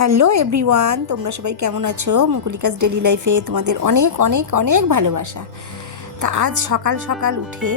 Hello everyone, তোমরা সবাই কেমন আছো? মুকুলিকাস ডেলি লাইফে তোমাদের অনেক অনেক অনেক ভালোবাসা। তা আজ সকাল সকাল উঠে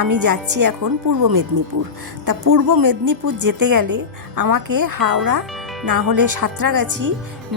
আমি যাচ্ছি এখন পূর্ব মেদিনীপুর। তা পূর্ব মেদিনীপুর যেতে গেলে আমাকে হাওড়া, না হলে সাঁতরাগাছি,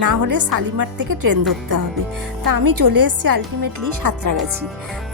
না হলে শালিমার থেকে ট্রেন ধরতে হবে। তা আমি চলে এসেছি আলটিমেটলি সাঁতরাগাছি।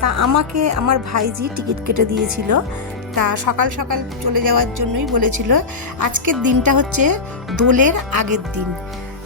তা আমাকে আমার ভাইজি টিকিট কেটে দিয়েছিল। তা সকাল সকাল চলে যাওয়ার জন্যই বলেছিল। আজকের দিনটা হচ্ছে দোলের আগের দিন।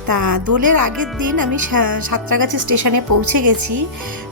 তা দোলের আগের দিন আমি সাঁতরাগাছি স্টেশনে পৌঁছে গেছি।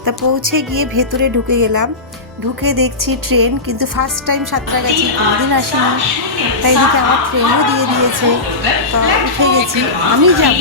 তা পৌঁছে গিয়ে ভেতরে ঢুকে গেলাম। ঢুকে দেখছি ট্রেন, কিন্তু ফার্স্ট টাইম সাঁতরাগাছি, কোনোদিন আসিনি। তাই এদিকে আমার ট্রেনও দিয়ে দিয়েছে। তা উঠে গেছি। আমি যাব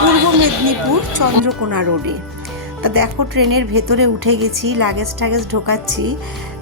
পূর্ব মেদিনীপুর চন্দ্রকোনা রোডে। তা দেখো ট্রেনের ভেতরে উঠে গেছি, লাগেজ টাগেজ ঢোকাচ্ছি।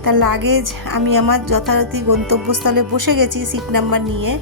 তা লাগেজ আমি আমার যথারীতি গন্তব্যস্থলে বসে গেছি সিট নাম্বার নিয়ে।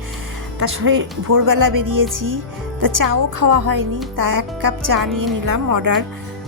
তা সে ভোরবেলা বেরিয়েছি। তা চাও খাওয়া হয়নি, তা 1 কাপ চা নিয়ে নিলাম, অর্ডার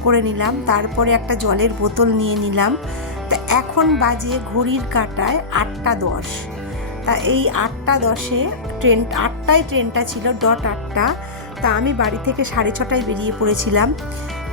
করে নিলাম। তারপরে একটা জলের বোতল নিয়ে নিলাম। তা এখন বাজে ঘড়ির কাঁটায় 8টা 10। তা এই 8টা 10-এ ট্রেন, 8টায় ট্রেনটা ছিল, ডট 8টা। তা আমি বাড়ি থেকে 6:30টায় বেরিয়ে পড়েছিলাম।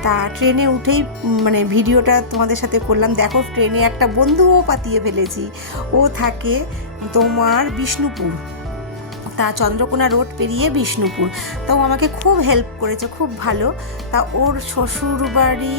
তা ট্রেনে উঠেই ভিডিওটা তোমাদের সাথে করলাম। দেখো ট্রেনে একটা বন্ধুও পাতিয়ে ফেলেছি। ও থাকে তোমার বিষ্ণুপুর। তা চন্দ্রকোনা রোড পেরিয়ে বিষ্ণুপুর। তা ও আমাকে খুব হেল্প করেছে, খুব ভালো। তা ওর শ্বশুর বাড়ি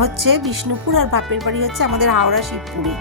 হচ্ছে বিষ্ণুপুর, আর বাপের বাড়ি হচ্ছে আমাদের হাওড়া শিবপুরে।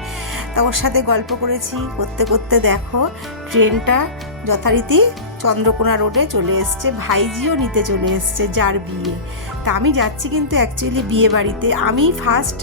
তা ওর সাথে গল্প করেছি, করতে করতে দেখো ট্রেনটা যথারীতি চন্দ্রকোনা রোডে চলে এসছে। ভাইজিও নিতে চলে এসছে, যার বিয়ে। তা আমি যাচ্ছি কিন্তু অ্যাকচুয়ালি বিয়ে বাড়িতে। আমি ফার্স্ট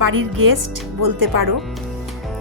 বাড়ির গেস্ট বলতে পারো।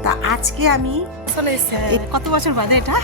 তা আজকে আমি চলে এসছি। কত বছর বাদে? এটা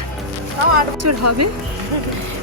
8 বছর হবে,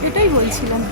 এটাই বলছিলাম।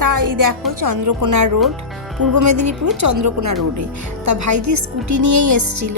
তাই দেখো চন্দ্রকোনা রোড, পূর্ব মেদিনীপুরের চন্দ্রকোনা রোডে। তা ভাইজি স্কুটি নিয়েই এসছিল।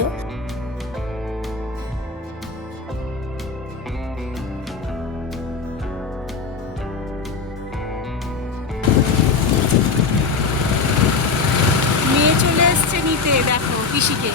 নিয়ে চলে এসছে নিতে, দেখো পিসিকে।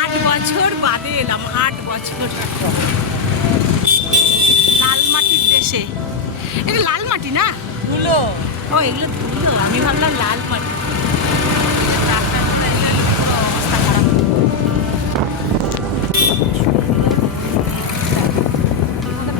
8 বছর বাদে এলাম, 8 বছর। লাল মাটির দেশে। এটা লাল মাটি না? ধুলো। ও এগুলো ধুলো, আমি ভাবলাম লাল মাটি। অবস্থা খারাপ।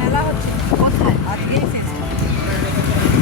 মেলা হচ্ছে কোথায়? আজকেই শেষ।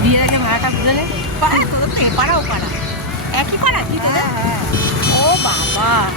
বিয়ের আগে মেলাটা বুঝলে পাড়া, তোদের তো এপাড়াও পাড়া, একই পাড়া কি তোদের? হ্যাঁ। ও বাবা, হ্যাঁ।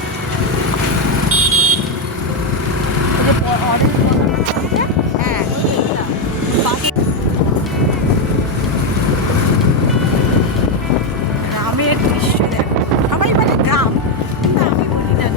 গ্রামের দৃশ্য দেখো, সবাই বলে গ্রাম, কিন্তু আমি বলি না।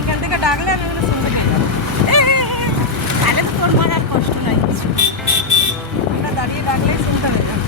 এখান থেকে ডাকলে আমি শুনতে পেয়ে যাবো। তাহলে তো তোর মার আর কষ্ট নাই কিছু, আমরা দাঁড়িয়ে ডাকলে শুনতে পেয়ে যাবো।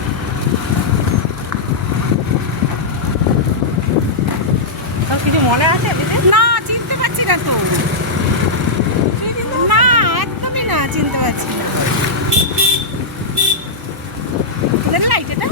তোর কিছু মনে আছে? না, চিনতে পারছি না তো। না, একদমই না, চিনতে পারছি না। লাইট এটা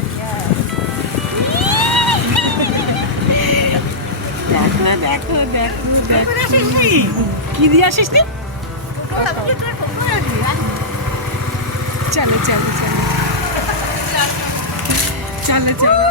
দেখো দেখো দেখো দেখো। কি দিয়ে আসিস তুই? চলো চলো চলো চলো চলো।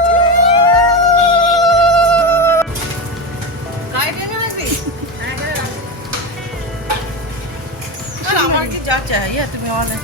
আমার কি যা চাই তুমি অনেক।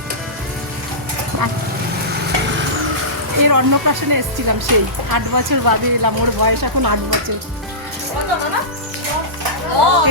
এর অন্নপ্রাশনে এসেছিলাম, সেই 8 বছর বাদে এলাম। ওর বয়স এখন 8 বছর।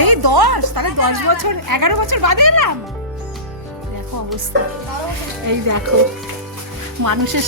এই 10, তাহলে 10 বছর, 11 বছর বাদে এলাম। দেখো অবস্থা, এই দেখো মানুষের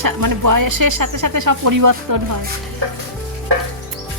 বয়সের সাথে সাথে সব পরিবর্তন হয়।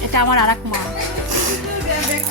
এটা আমার আর এক মা।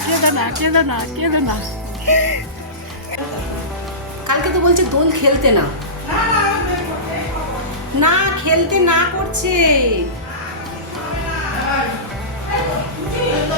কেঁদো না কেঁদো না কেঁদো না। কালকে তো বলছে দোল খেলতে না, না খেলতে না করছে।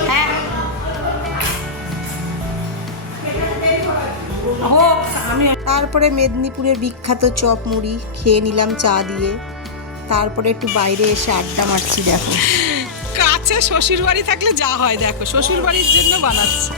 হ্যাঁ তারপরে মেদিনীপুরের বিখ্যাত চপ মুড়ি খেয়ে নিলাম চা দিয়ে। তারপরে একটু বাইরে এসে আড্ডা মারছি। দেখো কাছে শ্বশুর বাড়ি থাকলে যা হয়, দেখো শ্বশুর বাড়ির জন্য বানাচ্ছে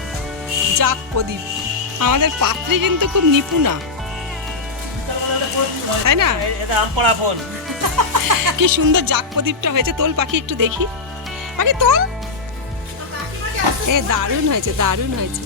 জাগ প্রদীপ। আমাদের পাত্রী কিন্তু খুব নিপুণা, তাই না? কি সুন্দর জাগ প্রদীপটা হয়েছে। তোল পাখি একটু দেখি, পাখি তোল। দারুণ হয়েছে, দারুণ হয়েছে।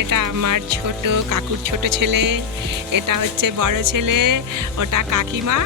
এটা আমার ছোট কাকুর ছোট ছেলে, এটা হচ্ছে বড় ছেলে, ওটা কাকিমা,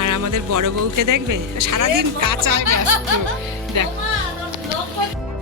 আর আমাদের বড় বউকে দেখবে সারাদিন কাঁচায় ব্যস্ত। দেখ,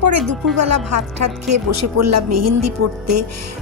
পরে দুপুরবেলা ভাত ঠাত খেয়ে বসে পড়লাম মেহেন্দি পড়তে।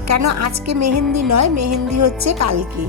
কেন আজকে মেহেন্দি নয়, মেহেন্দি হচ্ছে কালকে।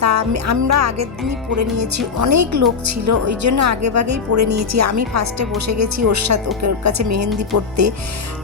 তা আমরা আগের দিনই পড়ে নিয়েছি, অনেক লোক ছিল ওই জন্য আগেভাগেই পড়ে নিয়েছি। আমি ফার্স্টে বসে গেছি ওর সাথে, ওর কাছে মেহেন্দি পড়তে।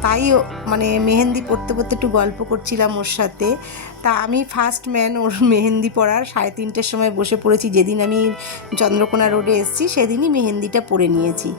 তাই মানে মেহেন্দি পড়তে পড়তে একটু গল্প করছিলাম ওর সাথে। তা আমি ফার্স্ট ম্যান ওর মেহেন্দি পড়ার। 3:30-র সময় বসে পড়েছি। যেদিন আমি চন্দ্রকোনা রোডে এসেছি সেদিনই মেহেন্দিটা পড়ে নিয়েছি।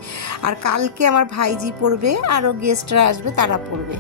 আর কালকে আমার ভাইজি পড়বে, আরও গেস্টরা আসবে, তারা পড়বে।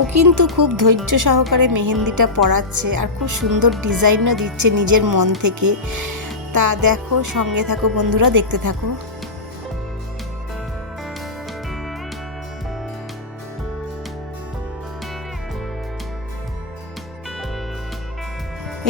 ও কিন্তু খুব ধৈর্য সহকারে মেহেন্দিটা পড়াচ্ছে, আর খুব সুন্দর ডিজাইনও দিচ্ছে নিজের মন থেকে। তা দেখো, সঙ্গে থাকো বন্ধুরা, দেখতে থাকো।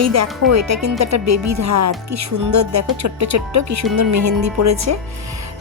এই দেখো, এটা কিন্তু একটা বেবির হাত, কি সুন্দর দেখো, ছোট্ট ছোট্ট কি সুন্দর মেহেন্দি পড়েছে।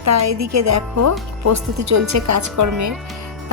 তা এদিকে দেখো প্রস্তুতি চলছে কাজকর্মের।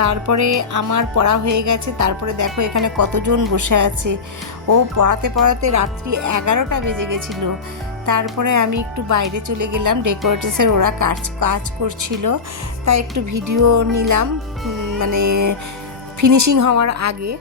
তারপরে আমার পড়া হয়ে গেছে। তারপরে দেখো এখানে কতজন বসে আছে। ও পড়াতে পড়াতে রাত্রি 11টা বেজে গেছিলো। তারপরে আমি একটু বাইরে চলে গেলাম, ডেকোরেটরসের ওরা কাজ করছিল, তাই একটু ভিডিও নিলাম মানে ফিনিশিং হওয়ার আগে।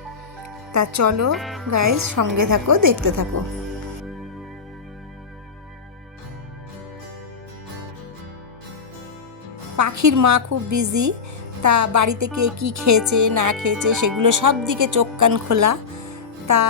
তা চলো গাইস, সঙ্গে থাকো, দেখতে থাকো। পাখির মা খুব বিজি। তা বাড়িতে কে কী খেয়েছে না খেয়েছে সেগুলো সব দিকে চোখ কান খোলা। তা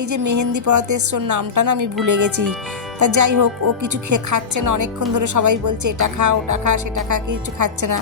এই যে মেহেন্দি পড়াতে এসছে, ওর নামটা না আমি ভুলে গেছি। তা যাই হোক, ও কিছু খাচ্ছে না, অনেকক্ষণ ধরে সবাই বলছে এটা খা ওটা খা সেটা খা, কিছু খাচ্ছে না।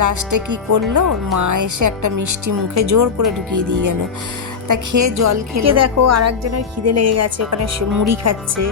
লাস্টে কি করলো, ওর মা এসে একটা মিষ্টি মুখে জোর করে ঢুকিয়ে দিয়ে গেল। তা খেয়ে জল খেয়ে দেখো আর একজনের খিদে লেগে গেছে, ওখানে মুড়ি খাচ্ছে।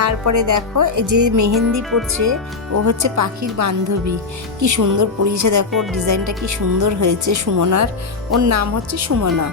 তারপরে দেখো এই যে মেহেন্দি পড়ছে, ও হচ্ছে পাখির বান্ধবী। কি সুন্দর পরিয়েছে দেখো, ওর ডিজাইনটা কি সুন্দর হয়েছে সুমনার। ওর নাম হচ্ছে সুমনা।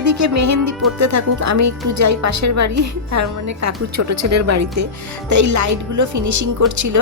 এদিকে মেহেন্দি পড়তে থাকুক, আমি একটু যাই পাশের বাড়ি, তার মানে কাকুর ছোট ছেলের বাড়িতে। তা এই লাইটগুলো ফিনিশিং করছিল,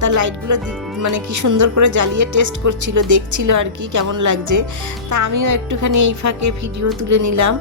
তা লাইটগুলো মানে কি সুন্দর করে জ্বালিয়ে টেস্ট করছিল, দেখছিল আর কি কেমন লাগছে। তা আমিও একটুখানি এই ফাঁকে ভিডিও তুলে নিলাম।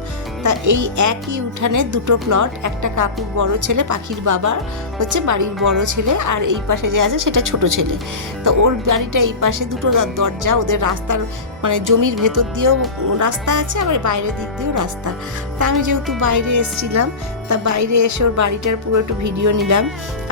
তা এই একই উঠানে দুটো প্লট, একটা কাকুর বড় ছেলে পাখির বাবার হচ্ছে বাড়ির বড় ছেলে, আর এই পাশে যে আছে সেটা ছোট ছেলে। তো ওর বাড়িটা এই পাশে, দুটো দরজা, ওদের রাস্তার মানে জমির ভেতর দিয়েও রাস্তা আছে, আবার বাইরের দিক দিয়েও রাস্তা। তা আমি যেহেতু বাইরে এসেছিলাম, তা বাইরে এসে ওর বাড়িটার পুরো একটু ভিডিও নিলাম।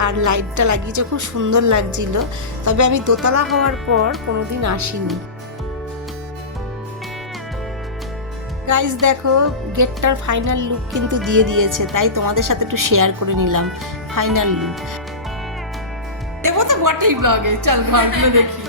আর লাইটটা লাগিয়েছে, খুব সুন্দর লাগছিল। তবে আমি দোতলা হওয়ার পর কোনোদিন আসিনি। গাইজ দেখো, গেটটার ফাইনাল লুক কিন্তু দিয়ে দিয়েছে, তাই তোমাদের সাথে একটু শেয়ার করে নিলাম ফাইনাল লুক। দেবো তো বটেই ব্লগে, চল ঘরগুলো দেখি।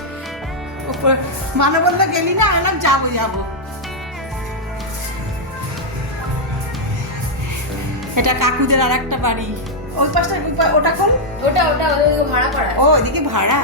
মানবন্ধা গেলি না, আলাম যাবো যাবো। এটা কাকুদের আর একটা বাড়ি, ওই পাশটা ওটা কোন, ওটা ভাড়া করা। ও এদিকে ভাড়া।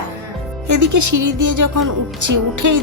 এদিকে সিঁড়ি দিয়ে যখন উঠছি, উঠেই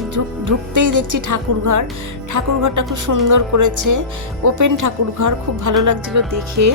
ঢুকতেই দেখছি ঠাকুরঘর। ঠাকুরঘরটা খুব সুন্দর করেছে, ওপেন ঠাকুরঘর, খুব ভালো লাগছিল দেখে।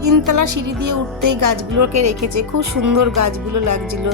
তিনতলা সিঁড়ি দিয়ে উঠতেই গাছগুলোকে রেখেছে, খুব সুন্দর গাছগুলো লাগছিল।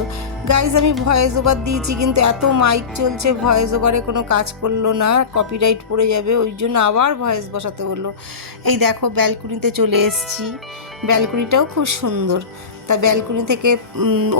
গাইজ আমি ভয়েস ওভার দিয়েছি, কিন্তু এত মাইক চলছে, ভয়েস ওভারে কোনো কাজ করলো না, কপিরাইট পড়ে যাবে, ওই জন্য আবার ভয়েস বসাতে বললো। এই দেখো ব্যালকনিতে চলে এসেছি, ব্যালকনিটাও খুব সুন্দর। তা ব্যালকনি থেকে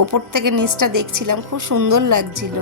ওপর থেকে নিচটা দেখছিলাম, খুব সুন্দর লাগছিল।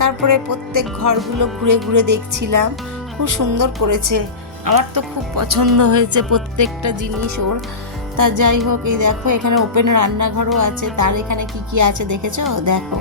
তারপরে প্রত্যেক ঘরগুলো ঘুরে ঘুরে দেখছিলাম, খুব সুন্দর করেছে, আমার তো খুব পছন্দ হয়েছে প্রত্যেকটা জিনিস ওর। তা যাই হোক, এই দেখো এখানে ওপেন রান্নাঘরও আছে, তার এখানে কি কি আছে দেখেছো? দেখো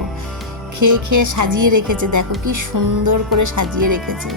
খেয়ে খেয়ে সাজিয়ে রেখেছে, দেখো কি সুন্দর করে সাজিয়ে রেখেছে।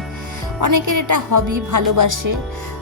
অনেকের এটা হবি, ভালোবাসে,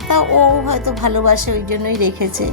তা ও হয়তো ভালোবাসে ওই জন্যই রেখেছে।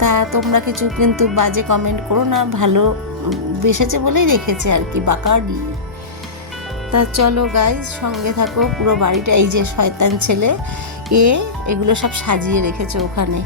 তা তোমরা কিছু কিন্তু বাজে কমেন্ট করো না, ভালো বেসেছে বলেই রেখেছে আর কি, বাকাডি। তা চলো গাইজ সঙ্গে থাকো, পুরো বাড়িটা এই যে শয়তান ছেলে এগুলো সব সাজিয়ে রেখেছে ওখানে।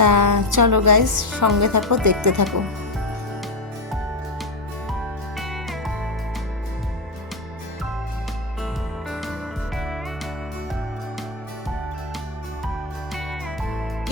তা চলো গাইজ সঙ্গে থাকো, দেখতে থাকো।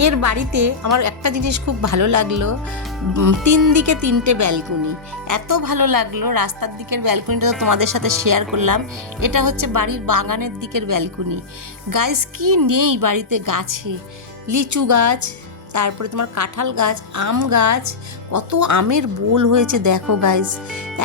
এর বাড়িতে আমার একটা জিনিস খুব ভালো লাগলো, 3 দিকে 3টে ব্যালকনি, এত ভালো লাগলো। রাস্তার দিকের ব্যালকনিটা তো তোমাদের সাথে শেয়ার করলাম, এটা হচ্ছে বাড়ির বাগানের দিকের ব্যালকনি। গাছ কি নেই বাড়িতে, গাছে লিচু গাছ, তারপরে তোমার কাঁঠাল গাছ, আম গাছ, কত আমের বোল হয়েছে দেখো গাইস,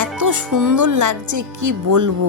এত সুন্দর লাগছে কি বলবো।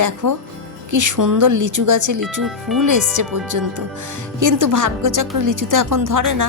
দেখো কি সুন্দর লিচু গাছে লিচু ফুল এসছে পর্যন্ত, কিন্তু ভাগ্যচক্র লিচু তো এখন ধরে না।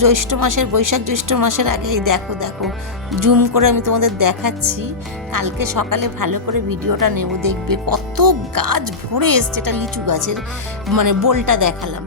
জ্যৈষ্ঠ মাসের, বৈশাখ জ্যৈষ্ঠ মাসের আগে এই দেখো দেখো জুম করে আমি তোমাদের দেখাচ্ছি, কালকে সকালে ভালো করে ভিডিওটা নেব, দেখবে কত গাছ ভরে এসছে। এটা লিচু গাছের মানে বোলটা দেখালাম।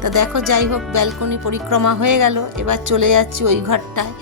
তা দেখো যাই হোক ব্যালকনি পরিক্রমা হয়ে গেল, এবার চলে যাচ্ছি ওই ঘরটায়।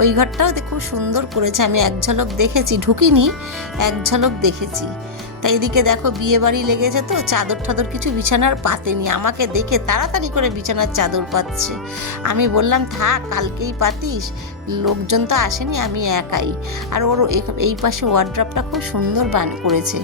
ওই ঘরটাও খুব সুন্দর করেছে, আমি এক ঝলক দেখেছি, ঢুকিনি, এক ঝলক দেখেছি। তাই এদিকে দেখো বিয়ে বাড়ি লেগেছে তো, চাদর টাদর কিছু বিছানার পাতেনি, আমাকে দেখে তাড়াতাড়ি করে বিছানার চাদর পাতছে। আমি বললাম থাক কালকেই পাতিস, লোকজন তো আসেনি, আমি একাই। আর ওর এই পাশে ওয়ার্ড্রপটা খুব সুন্দর করেছে।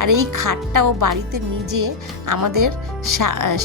আর এই খাটটা ও বাড়িতে নিজে আমাদের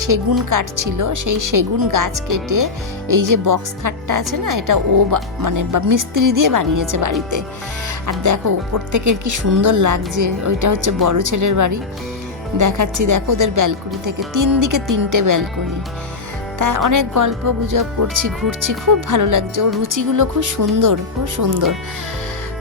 সেগুন কাঠ ছিল, সেই সেগুন গাছ কেটে এই যে বক্স খাটটা আছে না, এটা ও মানে মিস্ত্রি দিয়ে বানিয়েছে বাড়িতে। আর দেখো উপর থেকে কি সুন্দর লাগছে, ওইটা হচ্ছে বড় ছেলের বাড়ি, দেখাচ্ছি দেখো ওদের ব্যালকনি থেকে, 3 দিকে 3টে ব্যালকনি। তা অনেক গল্প গুজব করছি, ঘুরছি, খুব ভালো লাগছে। ওর রুচিগুলো খুব সুন্দর, খুব সুন্দর।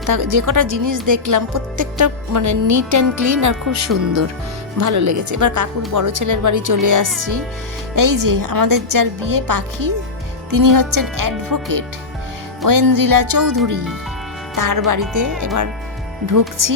তা যে কটা জিনিস দেখলাম প্রত্যেকটা মানে নিট অ্যান্ড ক্লিন আর খুব সুন্দর, ভালো লেগেছে। এবার কাকুর বড় ছেলের বাড়ি চলে আসছি। এই যে আমাদের যার বিয়ে পাখি, তিনি হচ্ছেন অ্যাডভোকেট ঐন্দ্রিলা চৌধুরী, তার বাড়িতে এবার ঢুকছি।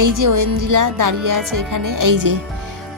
এই যে ঐন্দ্রিলা দাঁড়িয়ে আছে এখানে, এই যে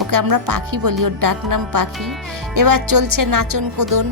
ওকে আমরা পাখি বলি, ওর ডাক নাম পাখি। এবার চলছে নাচন কোদন,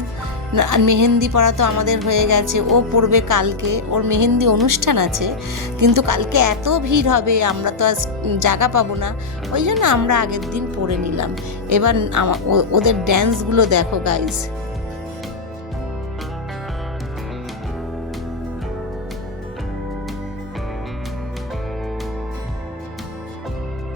মেহেন্দি পরা তো আমাদের হয়ে গেছে, ও পড়বে কালকে, ওর মেহেন্দি অনুষ্ঠান আছে, কিন্তু কালকে এত ভিড় হবে আমরা তো আজ জায়গা পাবো না, ওই জন্য আমরা আগের দিন পরে নিলাম। এবার ওদের ড্যান্সগুলো দেখো গাইজ।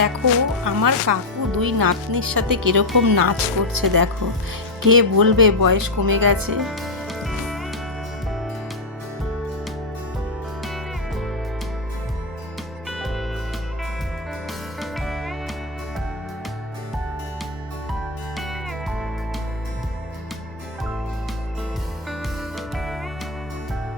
দেখো আমার কাকু 2 নাতনির সাথে কিরকম নাচ করছে, দেখো কে বলবে বয়স কমে গেছে।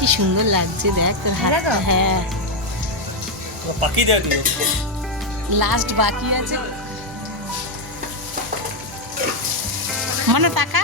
কি সুন্দর লাগছে দেখ তোর হাতটা। হ্যাঁ বাকি দেখ, লাস্ট বাকি আছে, মানে টাকা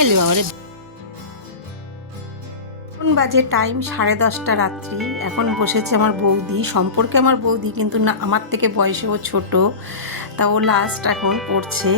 এলি বাবারে। এখন বাজে টাইম 10:30 রাত্রি। এখন বসেছে আমার বৌদি, সম্পর্কে আমার বৌদি, কিন্তু না আমার থেকে বয়সে ও ছোট, তা ও লাস্ট এখন পড়ছে।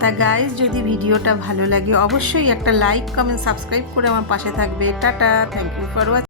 তা গাইজ যদি ভিডিওটা ভালো লাগে অবশ্যই একটা লাইক, কমেন্ট, সাবস্ক্রাইব করে আমার পাশে থাকবে। Tata, thank you for watching.